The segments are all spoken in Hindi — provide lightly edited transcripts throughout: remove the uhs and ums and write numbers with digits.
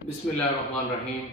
बिस्मिल्लाहिर्रहमानिर्रहीम।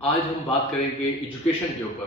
आज हम बात करेंगे एजुकेशन के ऊपर,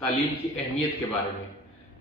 तालीम की अहमियत के बारे में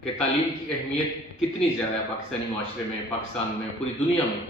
कि तालीम की अहमियत कितनी ज़्यादा है पाकिस्तानी माशरे में, पाकिस्तान में, पूरी दुनिया में।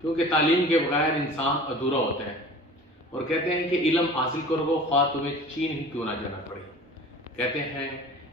क्योंकि तालीम के बगैर इंसान अधूरा होता है और कहते हैं कि इल्म हासिल करोगे ख्वाह तुम्हें चीन ही क्यों ना जाना पड़े। कहते हैं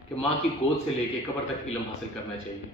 कि माँ की गोद से लेके कब्र तक इल्म हासिल करना चाहिए।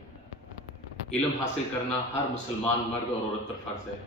इल्म हासिल करना हर मुसलमान मर्द और औरत पर फ़र्ज़ है।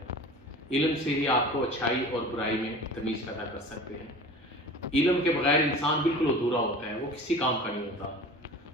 इल्म से ही आपको अच्छाई और बुराई में तमीज़ पैदा कर सकते हैं। इल्म के बगैर इंसान बिल्कुल अधूरा होता है, वो किसी काम का नहीं होता।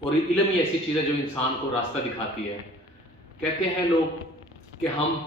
और इल्म ही ऐसी चीज़ है जो इंसान को रास्ता दिखाती है। कहते हैं लोग कि हम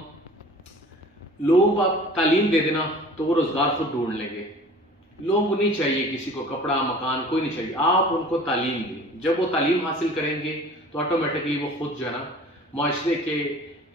लोगों को आप तालीम दे देना तो वो रोज़गार खुद ढूंढ लेंगे। लोगों को नहीं चाहिए, किसी को कपड़ा मकान कोई नहीं चाहिए, आप उनको तालीम दें। जब वो तालीम हासिल करेंगे तो ऑटोमेटिकली वो खुद जो है ना माशरे के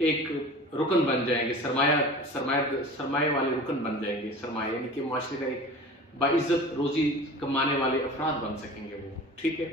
एक रुकन बन जाएंगे, सरमाए वाले रुकन बन जाएंगे। सरमाया यानी कि माशरे का एक बाइज्जत रोजी कमाने वाले अफराद बन सकेंगे वो। ठीक है,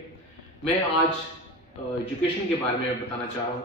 मैं आज एजुकेशन के बारे में बताना चाह रहा हूँ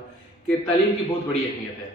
कि तालीम की बहुत बड़ी अहमियत है।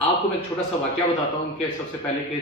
आपको मैं एक छोटा सा वाकया बताता हूँ कि सबसे पहले कि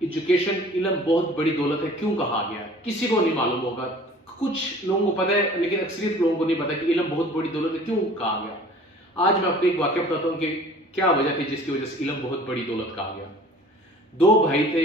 एजुकेशन इल्म बहुत बड़ी दौलत है क्यों कहा गया है। किसी को नहीं मालूम होगा, कुछ लोगों को पता है लेकिन अक्सरियत लोगों को नहीं पता कि इल्म बहुत बड़ी दौलत है क्यों कहा गया। आज मैं आपको एक वाकया बताता हूँ कि क्या वजह थी जिसकी वजह से इल्म बहुत बड़ी दौलत कहा गया। दो भाई थे,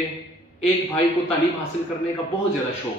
एक भाई को तालीम हासिल करने का बहुत ज्यादा शौक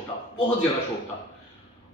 था,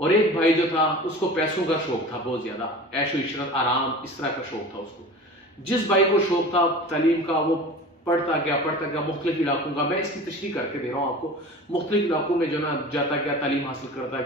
और एक भाई जो था उसको पैसों का शौक था, बहुत ज्यादा ऐशो इशरत आराम इस तरह का शौक था उसको। जिस भाई को शौक था तालीम का वो पढ़ता गया मुख्तलिफ इलाकों का, मैं इसकी तशरीह करके दे रहा हूँ आपको, मुख्तलिफ इलाकों में जो ना जाता गया, तालीम हासिल करता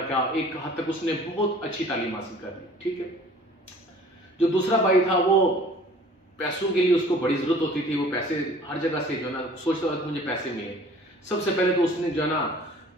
गया, एक हद तक उसने बहुत अच्छी तालीम हासिल कर ली। ठीक है, जो दूसरा भाई था वो पैसों के लिए उसको बड़ी जरूरत होती थी, वो पैसे हर जगह से जो ना सोचता था कि मुझे पैसे मिले। सबसे पहले तो उसने जो ना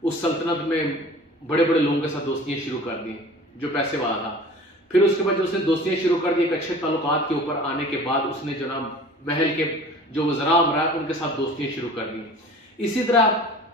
उस सल्तनत में बड़े बड़े लोगों के साथ दोस्तियां शुरू कर दी, जो पैसे वाला था। फिर उसके बाद जो उसने दोस्तियां शुरू कर दी, एक अच्छे ताल्लुकात के ऊपर आने के बाद उसने जो ना महल के जो वज़रा अमरा उनके साथ दोस्तियां शुरू कर दी। इसी तरह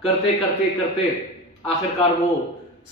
करते करते करते आखिरकार वो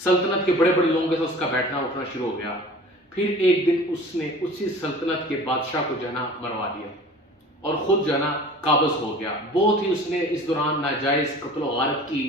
सल्तनत के बड़े बड़े लोगों के साथ उसका बैठना उठना शुरू हो गया। फिर एक दिन उसने उसी सल्तनत के बादशाह को जना मरवा दिया और खुद जना काबज हो गया। बहुत ही उसने इस दौरान नाजायज कत्ल गारत की,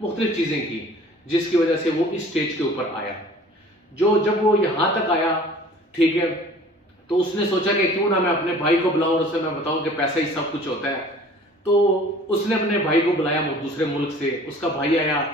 मुख्तलिफ चीजें की, जिसकी वजह से वो इस स्टेज के ऊपर आया। जब वो यहां तक आया, ठीक है, तो उसने सोचा कि क्यों ना मैं अपने भाई को बुलाऊं और उसे मैं बताऊं कि पैसा ही सब कुछ होता है। तो उसने अपने भाई को बुलाया दूसरे मुल्क से। उसका भाई आया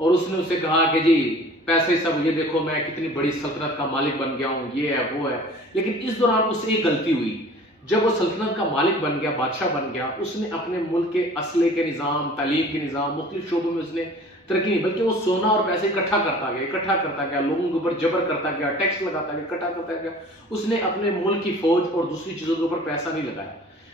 और उसने उसे कहा कि जी पैसे सब, ये देखो मैं कितनी बड़ी सल्तनत का मालिक बन गया हूं, ये है वो है। लेकिन इस दौरान उससे एक गलती हुई। जब वो सल्तनत का मालिक बन गया, बादशाह बन गया, उसने अपने मुल्क के असले के निज़ाम, तालीम के निज़ाम, मुख्तलिफ शोबों में उसने तरक्की नहीं, बल्कि वो सोना और पैसे इकट्ठा करता गया, लोगों के ऊपर जबर करता गया, टैक्स लगाता गया, इकट्ठा करता गया। उसने अपने मुल्क की फौज और दूसरी चीजों के ऊपर पैसा नहीं लगाया।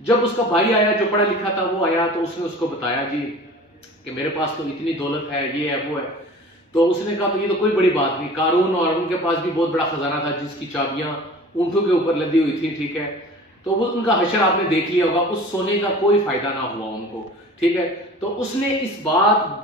जब उसका भाई आया जो पढ़ा लिखा था, वो आया तो उसने उसको बताया जी कि मेरे पास तो इतनी दौलत है, ये है वो है। तो उसने कहा तो ये तो कोई बड़ी बात नहीं, कारून और उनके पास भी बहुत बड़ा खजाना था जिसकी चाबियां ऊंटों के ऊपर लदी हुई थी। ठीक है, तो वो उनका हशर आपने देख लिया होगा, उस सोने का कोई फायदा ना हुआ उनको। ठीक है, तो उसने इस बात,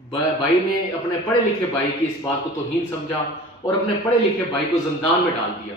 भाई ने अपने पढ़े लिखे भाई की इस बात को तौहीन समझा और अपने पढ़े लिखे भाई को जिंदान में डाल दिया।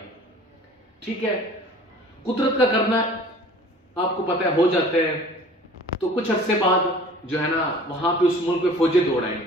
ठीक है, कुदरत का करना आपको पता है हो जाता है। तो कुछ अरसे बाद जो है ना वहां पे उस मुल्क में फौजें दौड़ आई।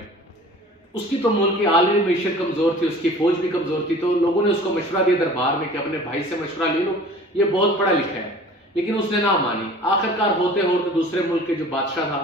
उसकी तो मुल्क की आलमी मीशत कमजोर थी, उसकी फौज भी कमजोर थी। तो लोगों ने उसको मशवरा दिया दरबार में कि अपने भाई से मशवरा ले लो, ये बहुत पढ़ा लिखा है। लेकिन उसने ना मानी। आखिरकार होते होते दूसरे मुल्क के जो बादशाह था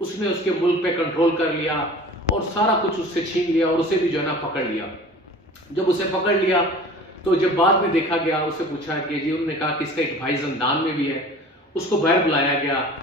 उसने उसके मुल्क पे कंट्रोल कर लिया और सारा कुछ उससे छीन लिया और उसे भी जो है ना पकड़ लिया। जब उसे पकड़ लिया तो जब बाद में देखा गया, उसे पूछा कि जी, उन्होंने कहा कि इसका एक भाई जिंदान में भी है। उसको बाहर बुलाया गया,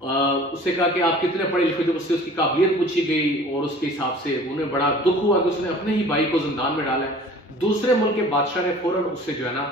उससे कहा कि आप कितने पढ़े लिखे। जब उससे उसकी काबिलियत पूछी गई और उसके हिसाब से उन्हें बड़ा दुख हुआ कि उसने अपने ही भाई को जिंदान में डाला है। दूसरे मुल्क के बादशाह ने फौरन उससे जो है ना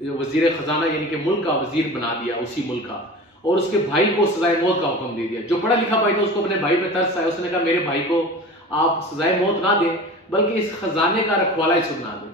वजीर खजाना यानी कि मुल्क का वजीर बना दिया उसी मुल्क का, और उसके भाई को सजाए मौत का हुक्म दे दिया। जो पढ़ा लिखा भाई था उसको अपने भाई पे तरस आया, उसने कहा मेरे भाई को आप सजाए मौत ना दें बल्कि इस खजाने का रखवाला ही सुना दें।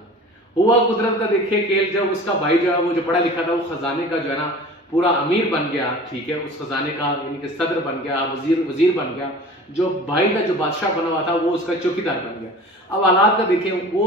हुआ कुदरत का देखे खेल, जब उसका भाई जो है वो जो पढ़ा लिखा था वो खजाने का जो है ना पूरा अमीर बन गया। ठीक है, उस खजाने का यानी कि सदर बन गया, वजीर बन गया। जो भाई का जो बादशाह बना हुआ था वो उसका चौकीदार बन गया। अब हालात का देखें, वो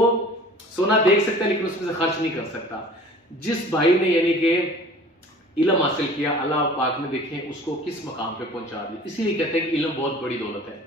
सोना देख सकता है लेकिन उसमें से खर्च नहीं कर सकता। जिस भाई ने यानी कि इल्म हासिल किया, अल्लाह पाक ने देखें उसको किस मकाम पे पहुंचा दिया। इसीलिए कहते हैं कि इल्म बहुत बड़ी दौलत है।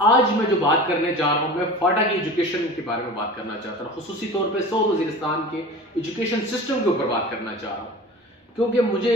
आज मैं जो बात करने जा रहा हूं, मैं फाटा की एजुकेशन के बारे में बात करना चाहता हूं, खुसूसी तौर पे सऊद वजीरिस्तान के एजुकेशन सिस्टम के ऊपर बात करना चाह रहा हूं, क्योंकि मुझे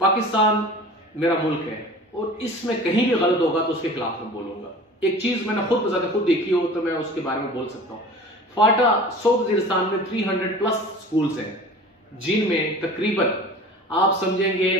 पाकिस्तान मेरा मुल्क है और इसमें कहीं भी गलत होगा तो उसके खिलाफ मैं बोलूंगा। एक चीज मैंने खुद देखी हो तो मैं उसके बारे में बोल सकता हूँ। फाटा सऊद वजीरिस्तान में 300+ स्कूल्स हैं, जिनमें तकरीबन आप समझेंगे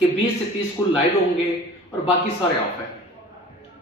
कि 20 से 30 स्कूल लाइव होंगे और बाकी सारे ऑफ है।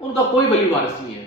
उनका कोई वली वारिस नहीं है,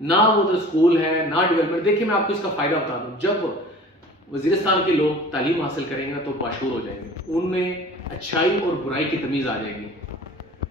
ना वो तो स्कूल है ना डेवलपमेंट। देखिए मैं आपको इसका फायदा बता दूं, जब वजीरिस्तान के लोग तालीम हासिल करेंगे ना तो बाशूर हो जाएंगे, उनमें अच्छाई और बुराई की तमीज आ जाएगी।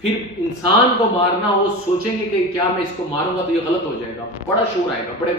फिर इंसान को मारना वो सोचेंगे कि क्या मैं इसको मारूंगा तो ये गलत हो जाएगा, बड़ा शोर आएगा, बड़े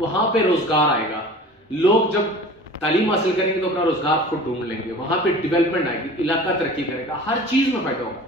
वहां पे रोजगार आएगा। लोग जब तालीम हासिल करेंगे तो अपना रोजगार खुद ढूंढ लेंगे, वहां पे डेवलपमेंट आएगी, इलाका तरक्की करेगा, हर चीज में फायदा होगा।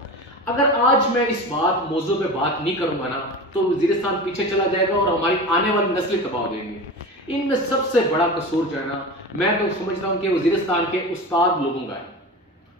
अगर आज मैं इस मौजू पे बात नहीं करूंगा ना तो वजीरिस्तान पीछे चला जाएगा और हमारी आने वाली नस्लें तबाह हो जाएंगी। इनमें सबसे बड़ा कसूर जो है ना, मैं तो समझता हूं कि वजीरिस्तान के उस्ताद लोगों का है।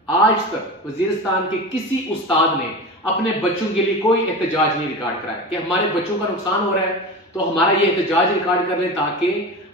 आज तक वजीरिस्तान के किसी उस्ताद ने अपने बच्चों के लिए कोई एहतजाज नहीं रिकॉर्ड कराया कि हमारे बच्चों का नुकसान हो रहा है तो हमारा ये एहतजाज रिकॉर्ड कर ले, ताकि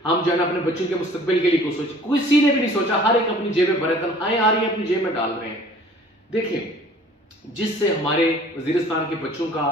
हम जो है ना अपने बच्चों के मुस्तकबिल के लिए कुछ सोचे। किसी ने भी नहीं सोचा, हर एक अपनी जेब में भरे तनख्वाहें आ रही है अपनी जेब में डाल रहे हैं। देखिए जिससे हमारे वजीरिस्तान के बच्चों का,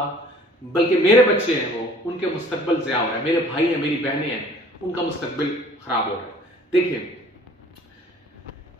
बल्कि मेरे बच्चे हैं वो, उनके मुस्तकबिल ज़या हो रहा है, मेरे भाई हैं, मेरी बहनें हैं, उनका मुस्तकबिल खराब हो रहा है। देखिए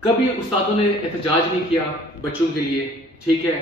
कभी उस्तादों ने एहतजाज नहीं किया बच्चों के लिए, ठीक है,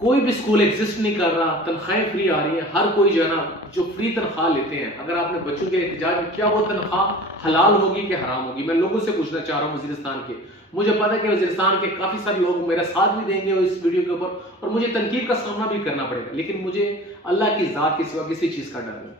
कोई भी स्कूल एग्जिस्ट नहीं कर रहा, तनख्वाहें फ्री आ रही हैं, हर कोई जो है ना जो फ्री तनख्वाह लेते हैं, अगर आपने बच्चों के एहतजाज में, क्या वो तनख्वाह हलाल होगी कि हराम होगी? मैं लोगों से पूछना चाह रहा हूँ वजीरिस्तान के। मुझे पता है कि वजीरिस्तान के काफी सारे लोग मेरा साथ भी देंगे इस वीडियो के ऊपर और मुझे तनकीद का सामना भी करना पड़ेगा, लेकिन मुझे अल्लाह की जात के सिवा किसी चीज का डर नहीं।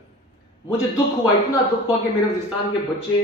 मुझे दुख हुआ, इतना दुख हुआ कि मेरे वजीरिस्तान के बच्चे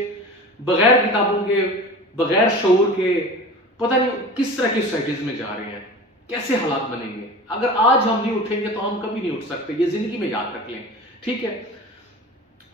बगैर किताबों के, बगैर शऊर के, पता नहीं किस तरह की सोसाइटीज में जा रहे हैं, कैसे हालात बनेंगे। अगर आज हम नहीं उठेंगे तो हम कभी नहीं उठ सकते, ये जिंदगी में याद रख लें, ठीक है।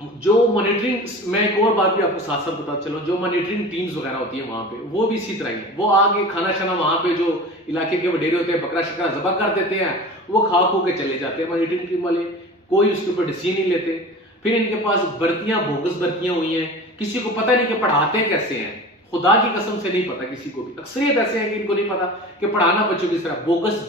जो मॉनिटरिंग, मैं एक और बात भी आपको साथ साथ बता चलो, जो मॉनिटरिंग टीम्स वगैरह होती है वहां पे, वो भी इसी तरह ही है। वो आगे खाना शाना वहां पे जो इलाके के वडेरे होते हैं बकरा शकरा जबा कर देते हैं, वो खा खो के चले जाते हैं मॉनिटरिंग टीम वाले, कोई उसके ऊपर डिसीजन नहीं लेते। फिर इनके पास भर्तियां, बोगस भर्तियां हुई हैं, किसी को पता नहीं कि पढ़ाते कैसे हैं, खुदा की कसम से नहीं पता किसी को भी। अक्सरियत ऐसे हैं कि इनको नहीं पता कि पढ़ाना बच्चों की तरह। बोगस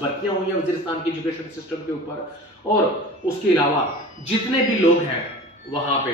भर्तियां हुई हैं वजीरिस्तान के एजुकेशन सिस्टम के ऊपर। और उसके अलावा जितने भी लोग हैं वहां पे,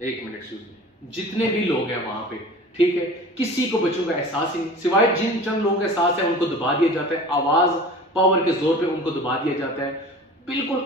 एक मिनट एक्सक्यूज मी, जितने भी लोग हैं वहां पे, ठीक है, किसी को बच्चों का एहसास ही नहीं, सिवाय जिन चंद लोगों का एहसास है उनको दबा दिया जाता है, आवाज पावर के जोर पे उनको दबा दिया जाता है, बिल्कुल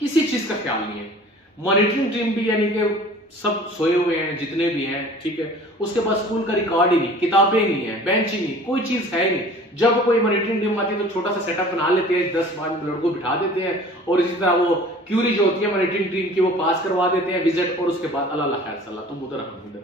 किसी चीज का ख्याल नहीं है। मॉनिटरिंग टीम भी यानी कि सब सोए हुए हैं जितने भी हैं, ठीक है, उसके बाद स्कूल का रिकॉर्ड ही नहीं, किताबें नहीं है, बेंच ही नहीं, कोई चीज है ही नहीं। जब कोई मॉनिटरिंग टीम आती है तो छोटा सा सेटअप बना लेते हैं, 10-5 लड़कों बिठा देते हैं और इसी तरह वो क्यूरी जो होती है मॉनिटरिंग टीम की वो पास करवा देते हैं विजिट, और उसके बाद अल्लाह खैर सल्ला तुम उधर हम इधर।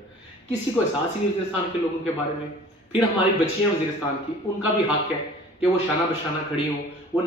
किसी को एहसास ही नहीं वजीरिस्तान के लोगों के बारे में। फिर हमारी बच्चियां वजीरिस्तान की, उनका भी हक है कि वो शाना बशाना खड़ी हो, वो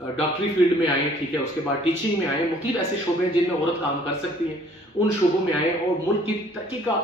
डॉक्टरी फील्ड में आए, ठीक है, उसके बाद टीचिंग में आए, मुख्तलिफ ऐसे शोबे हैं जिनमें औरत काम कर सकती है, उन शोबों में आए और मुल्क की तरक्की का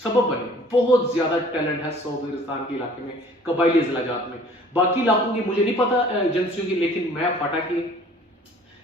सबब बने। बहुत ज्यादा टैलेंट है सऊद वजीरिस्तान के इलाके में, कबायली जिलाजात में। बाकी इलाकों की मुझे नहीं पता एजेंसियों की, लेकिन मैं फाटा के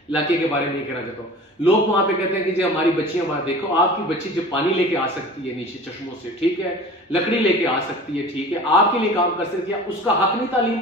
इलाके के बारे में नहीं कहना चाहता हूँ। लोग वहां पे कहते हैं कि जी हमारी बच्चियां बाहर देखो, आपकी बच्ची जब पानी लेके आ सकती है नीचे चश्मों से, ठीक है, लकड़ी लेके आ सकती है, ठीक है, आपके लिए काम कर सकती है, उसका हक नहीं तालीम,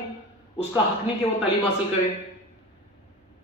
उसका हक नहीं कि वो तालीम हासिल करे।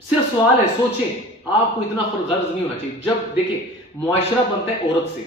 सिर्फ सवाल है, सोचें, आपको इतना खुदगर्ज नहीं होना चाहिए। जब देखिए मुआशरा बनता है औरत से,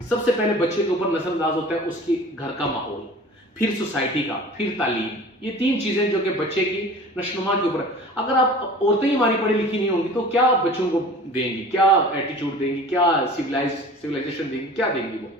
सबसे पहले बच्चे के ऊपर नजरअंदाज होता है उसकी घर का माहौल, फिर सोसाइटी का, फिर तालीम। ये 3 चीजें जो कि बच्चे की नशनुमा के ऊपर। अगर आप औरतें ही हमारी पढ़ी लिखी नहीं होंगी तो क्या बच्चों को देंगी, क्या एटीट्यूड देंगी, क्या सिविलाइजेशन देंगी, क्या देंगी वो?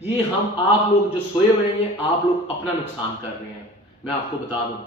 ये हम आप लोग जो सोए हुए हैं, आप लोग अपना नुकसान कर रहे हैं। मैं आपको बता दूं,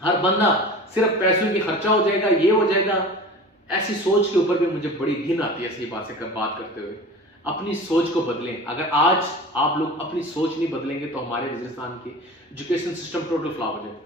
हर बंदा सिर्फ पैसों की खर्चा हो जाएगा, ये हो जाएगा, ऐसी सोच के ऊपर भी मुझे बड़ी घिन आती है सही बात से बात करते हुए। अपनी सोच को बदलें। अगर आज आप लोग अपनी सोच नहीं बदलेंगे तो हमारे वजीरिस्तान की एजुकेशन सिस्टम टोटल फ्लॉप हो जाए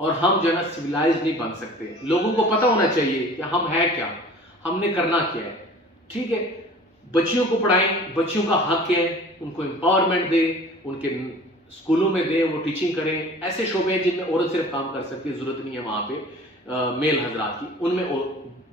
और हम जो है ना सिविलाइज नहीं बन सकते। लोगों को पता होना चाहिए कि हम है क्या, हमने करना क्या है, ठीक है। बच्चियों को पढ़ाएं, बच्चियों का हक है, उनको एम्पावरमेंट दे, उनके स्कूलों में दें, वो टीचिंग करें। ऐसे शोबे हैं जिनमें औरत सिर्फ काम कर सकती है, जरूरत नहीं है वहां पे मेल हजरात की, उनमें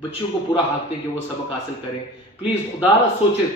बच्चों को पूरा हक दें कि वो सबक हासिल करें। प्लीज खुदारा सोचे।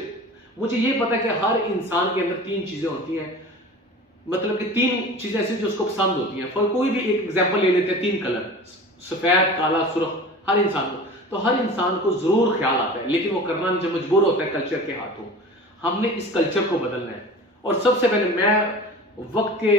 मुझे ये पता है कि हर इंसान के अंदर 3 चीजें होती हैं, मतलब कि 3 चीजें ऐसी जो उसको पसंद होती हैं। फॉर कोई भी एक एग्जांपल ले लेते हैं, 3 कलर, सफेद, काला, सुर्ख, हर इंसान को, तो हर इंसान को जरूर ख्याल आता है, लेकिन वो करना जो मजबूर होता है कल्चर के हाथों। हमने इस कल्चर को बदलना है। और सबसे पहले मैं वक्त के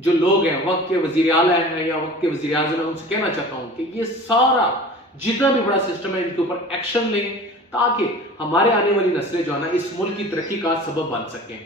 जो लोग हैं, वक्त के वजीर आला हैं या वक्त के वजीर आज़म हैं, उनसे कहना चाहता हूं कि ये सारा जितना भी बड़ा सिस्टम है इनके ऊपर एक्शन लें, ताकि हमारे आने वाली नस्लें जो है ना इस मुल्क की तरक्की का सबब बन सकें।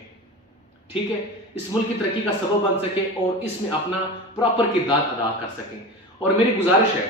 ठीक है, इस मुल्क की तरक्की का सबब बन सके और इसमें अपना प्रॉपर किरदार अदा कर सकें। और मेरी गुजारिश है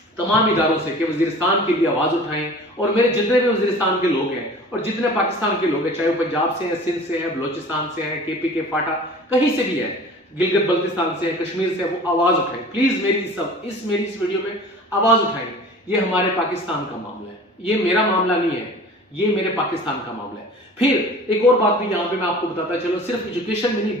तमाम इदारों से कि वजीरिस्तान के लिए आवाज उठाएं, और मेरे जितने भी वजीरिस्तान के लोग हैं और जितने पाकिस्तान के लोग हैं, चाहे वो पंजाब से हैं, सिंध से हैं, बलोचिस्तान से हैं, केपी के फाटा, कहीं से भी है, गिलगित बल्तिस्तान से है, कश्मीर से है, वो आवाज उठाएं प्लीज। मेरी इस वीडियो पे आवाज उठाएं। ये हमारे पाकिस्तान का मामला है, ये मेरा मामला नहीं है, ये मेरे पाकिस्तान का मामला है। फिर एक और बात भी यहां पे मैं आपको बताता चलो, सिर्फ एजुकेशन में नहीं,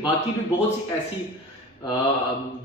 बाकी भी बहुत सी ऐसी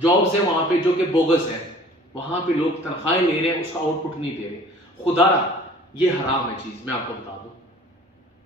जॉब्स हैं वहां पे जो कि बोगस है। वहां पे लोग तनख्वाहें ले रहे हैं, उसका आउटपुट नहीं दे रहे। खुदारा ये हराम है चीज, मैं आपको बता दूं।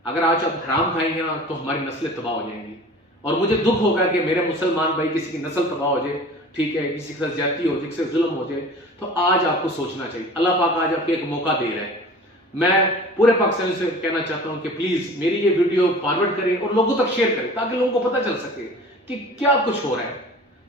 अगर आज आप हराम खाएंगे ना तो हमारी नस्लें तबाह हो जाएंगी। और मुझे दुख होगा कि मेरे मुसलमान भाई किसी की नस्ल तबाह हो जाए, ठीक है, किसी के साथ ज्यादती हो जाए, किसी से जुल्म हो जाए, तो आज आपको सोचना चाहिए। अल्लाह पाक आज आपको एक मौका दे रहा है। मैं पूरे पाकिस्तान से कहना चाहता हूं कि प्लीज मेरी ये वीडियो फॉरवर्ड करें और लोगों तक शेयर करें, ताकि लोगों को पता चल सके कि क्या कुछ हो रहा है,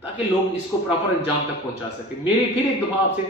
ताकि लोग इसको प्रॉपर अंजाम तक पहुंचा सके। मेरी फिर एक दफा आपसे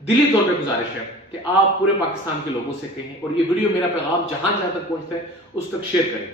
दिली तौर पे गुजारिश है कि आप पूरे पाकिस्तान के लोगों से कहें और ये वीडियो, मेरा पैगाम जहां जहां तक पहुंचता है उस तक शेयर करें,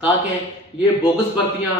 ताकि ये बोगस भर्तियां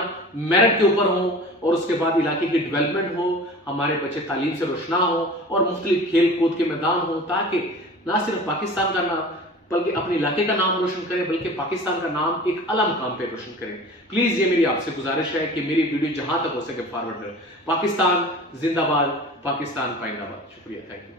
मेरिट के ऊपर हों और उसके बाद इलाके की डेवलपमेंट हो, हमारे बच्चे तालीम से रोशना हो और मुख्तलिफ खेल कूद के मैदान हो, ताकि ना सिर्फ पाकिस्तान का नाम बल्कि अपने इलाके का नाम रोशन करें, बल्कि पाकिस्तान का नाम एक आला मुकाम पे रोशन करें। प्लीज ये मेरी आपसे गुजारिश है कि मेरी वीडियो जहां तक हो सके फॉरवर्ड करें। पाकिस्तान जिंदाबाद, पाकिस्तान पाइंदाबाद। शुक्रिया, थैंक यू।